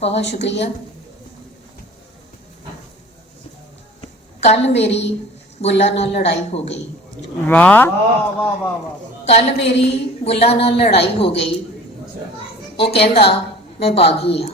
बहुत शुक्रिया। कल मेरी बुल्ला नाल लड़ाई हो गई। वाह कल मेरी बुल्ला नाल लड़ाई हो गई। वो कहंदा मैं बागी हाँ।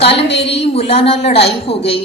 कल मेरी मुल्ला नाल लड़ाई हो गई।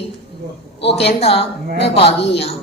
वो कहंदा मैं बागी हाँ।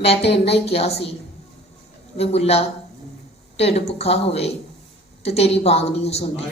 मैं ते इन्ना ही किया सी वे मुल्ला ढिड भुखा होवे ते तेरी बांग नहीं सुनदी।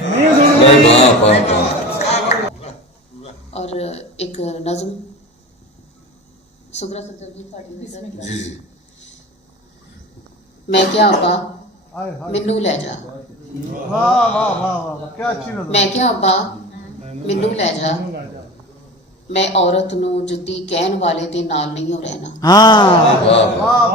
और एक नज़म सुब्रा सदर जी जी। मैं क्या अब्बा मैनू ले जा। मैं क्या अब्बा मैनू ले जा। मैं औरत नू जुत्ती कहन वाले दे नाल नहीं हो रहना।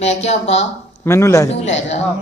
मैं क्या अब्बा मैनू ले जा।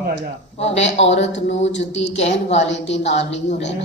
मैं औरत नू जुत्ती कहन वाले दे नाल नहीं हो रहना।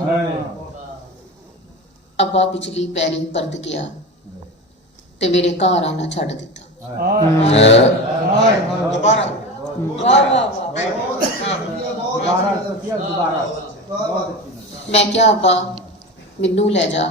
अब्बा पिछली पैरी परत गया ते मेरे घर आना छड़ दिता। मैं क्या अब्बा मैनू ले जा।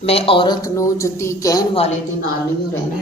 मैं औरत नू जुत्ती कहन वाले दे नाल नहीं हो रहना।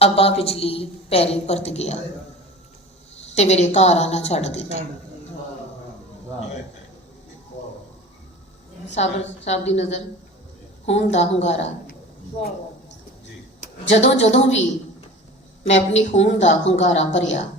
अब्बा पिछली पैरी परत गया ते मेरे घर आना छड़ दिता। साहब दी नज़र होण दा हुंगारा। जदों जदों भी मैं अपनी होण दा हुंगारा भरिया।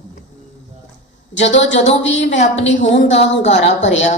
जदों जदों भी मैं अपनी होण दा हुंगारा भरिया।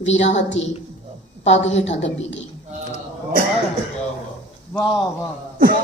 वीरां हत्थी पग हेठां दबी गई।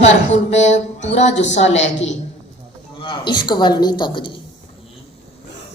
पर हुण मैं पूरा जुस्सा लैके इश्क वल नहीं तकदी।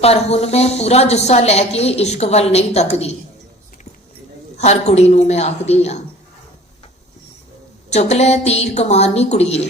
पर हुण मैं पूरा जुस्सा लैके इश्क वल नहीं तकदी। हर कुड़ी नूं मैं आखदी हां चुक लै तीर कमान नी कुड़िए।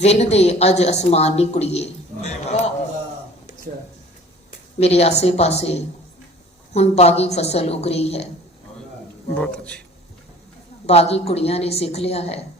विन दे अज असमान नी कुड़िए। मेरे आसे पासे हुण बागी फसल उग रही है। बहुत अच्छी। बागी कुड़ियां ने सिख लिया है।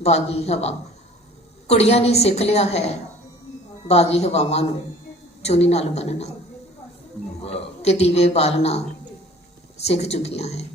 बागी हवा कुड़ियां ने सिख लिया है। बागी हवावां नूं चुनी नाल बनना कि दीवे बालना सिख चुकियां हैं।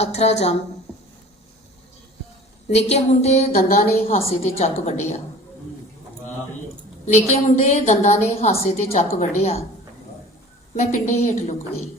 अथरा जम निके हुंदे दंदां ने हासे ते चक वड्डिया। निके हुंदे दंदां ने हासे ते चक वड्डिया। मैं पिंडे हेठ लुक गई।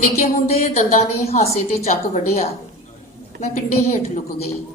निके हुंदे दंदां ने हासे ते चक वड्डिया। मैं पिंडे हेठ लुक गई।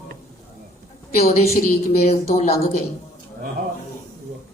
प्यो दे शरीक मेरे उतों लंघ गए।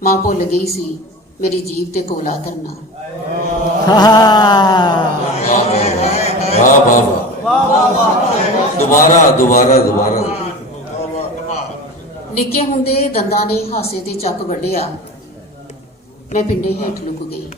मां भुल गई सी मेरी जीभ ते कोला धरना। दोबारा दोबारा दोबारा। निके हुंदे दंदां ने हासे ते चक वड्डिया। मैं पिंडे हेठ लुक गई।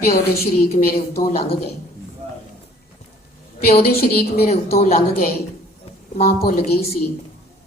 प्यो दे शरीक मेरे उतों लंघ गए। प्यो दे शरीक मेरे उतों लंघ गए। मां भुल गई सी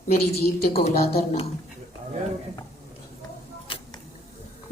मेरी जीभ ते कोला धरना।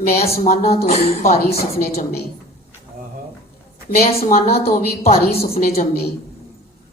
मैं आसमानां तो भी भारी सुपने जम्मे। मैं आसमानां तो भी भारी सुपने जम्मे।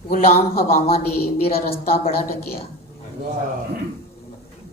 गुलाम हवावां ने मेरा रस्ता बड़ा ढकिया।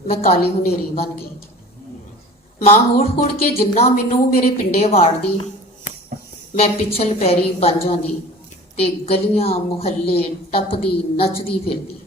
मैं काली हुनेरी बन गई। मां हुड़ हुड़ के जिन्ना मैनू मेरे पिंडे वाड़दी। मैं पिछल पैरी बन जांदी ते गलियां मुहल्ले टपदी नचदी फिरदी।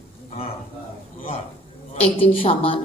एक दिन शामां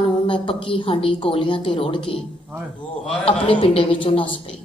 नूं मैं पक्की हांडी कोलियां ते रोड़ के अपने पिंडे विचों नस पई।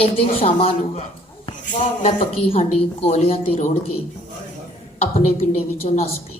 एक दिन शामां नूं मैं पक्की हांडी कोलियां ते रोड़ के अपने पिंडे विचों नस पई।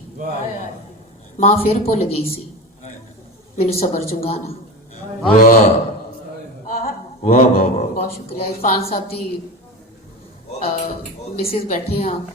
मां फिर भुल गई सी मैनू सबर चुंगाना। बहुत शुक्रिया। इरफान साहब दी मिसिस बैठे हाँ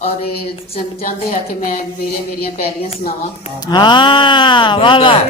और चाहते हैं कि मैं मेरिया पैलियां सुनावा। हाँ वाह वाह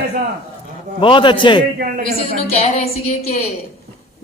बहुत अच्छे। मिसिस नूं कह रहे सीगे कि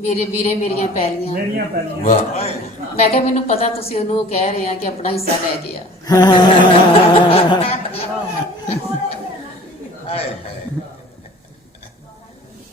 मेरे वीरे मेरिया पैलियां। मैं क्या मैनू पता तुसीं उहनूं कह रहे हैं कि अपना हिस्सा लै गया।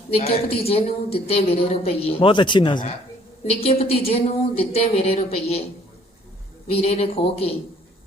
ਨਿੱਕੇ ਭਤੀਜੇ ਨੂੰ ਦਿੱਤੇ ਮੇਰੇ ਰੁਪਈਏ बहुत अच्छी नज्म। ਨਿੱਕੇ ਭਤੀਜੇ ਨੂੰ ਦਿੱਤੇ ਮੇਰੇ ਰੁਪਈਏ ਵੀਰੇ ਨੇ ਖੋ ਕੇ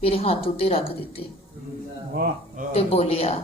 ਮੇਰੇ ਹੱਥ ਉੱਤੇ ਰੱਖ ਦਿੱਤੇ ਤੇ ਬੋਲਿਆ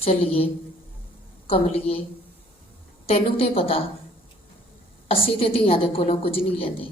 ਚੱਲੀਏ ਕਮਲੀਏ ਤੈਨੂੰ ਤੇ ਪਤਾ ਅਸੀਂ ਤੇ ਧੀਆਂ ਦੇ ਕੋਲੋਂ ਕੁਝ ਨਹੀਂ ਲੈਂਦੇ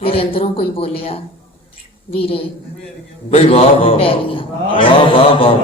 ਮੇਰੇ ਅੰਦਰੋਂ ਕੋਈ ਬੋਲਿਆ ਵੀਰੇ भाई वाह वाह ਪੈਰੀਆਂ वाह वाह वाह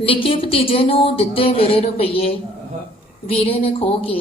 ਨਿੱਕੇ ਭਤੀਜੇ ਨੂੰ ਦਿੱਤੇ ਮੇਰੇ ਰੁਪਈਏ ਵੀਰੇ ਨੇ ਖੋ ਕੇ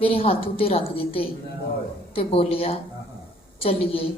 ਮੇਰੇ ਹੱਥ ਉੱਤੇ ਰੱਖ ਦਿੱਤੇ ਤੇ ਬੋਲਿਆ ਚੱਲੀਏ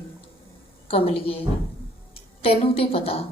ਕਮਲੀਏ ਤੈਨੂੰ ਤੇ ਪਤਾ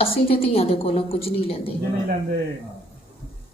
ਅਸੀਂ ਤੇ ਧੀਆਂ ਦੇ ਕੋਲੋਂ ਕੁਝ ਨਹੀਂ ਲੈਂਦੇ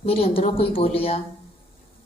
ਮੇਰੇ ਅੰਦਰੋਂ ਕੋਈ ਬੋਲਿਆ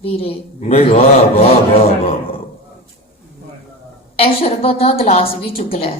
ਵੀਰੇ भाई वाह वाह वाह वाह ਇਹ ਸ਼ਰਬਤ ਦਾ ਗਲਾਸ ਵੀ ਚੁੱਕ ਲੈ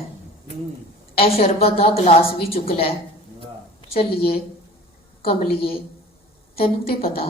ਇਹ ਸ਼ਰਬਤ ਦਾ ਗਲਾਸ ਵੀ ਚੁੱਕ ਲੈ ਚੱਲੀਏ ਕਮਲੀਏ ਤੈਨੂੰ ਤੇ ਪਤਾ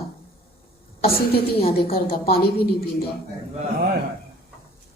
ਅਸੀਂ ਤੇ ਧੀਆਂ ਦੇ ਘਰ ਦਾ ਪਾਣੀ ਵੀ ਨਹੀਂ ਪੀਂਦੇ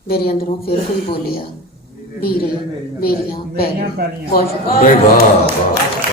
ਮੇਰੇ ਅੰਦਰੋਂ ਫਿਰ ਕੋਈ ਬੋਲਿਆ ਵੀਰੇ ਮੇਰੀਆਂ ਪੈਰੀਆਂ ਬਹੁਤ ਸ਼ੁਕਰ भाई वाह वाह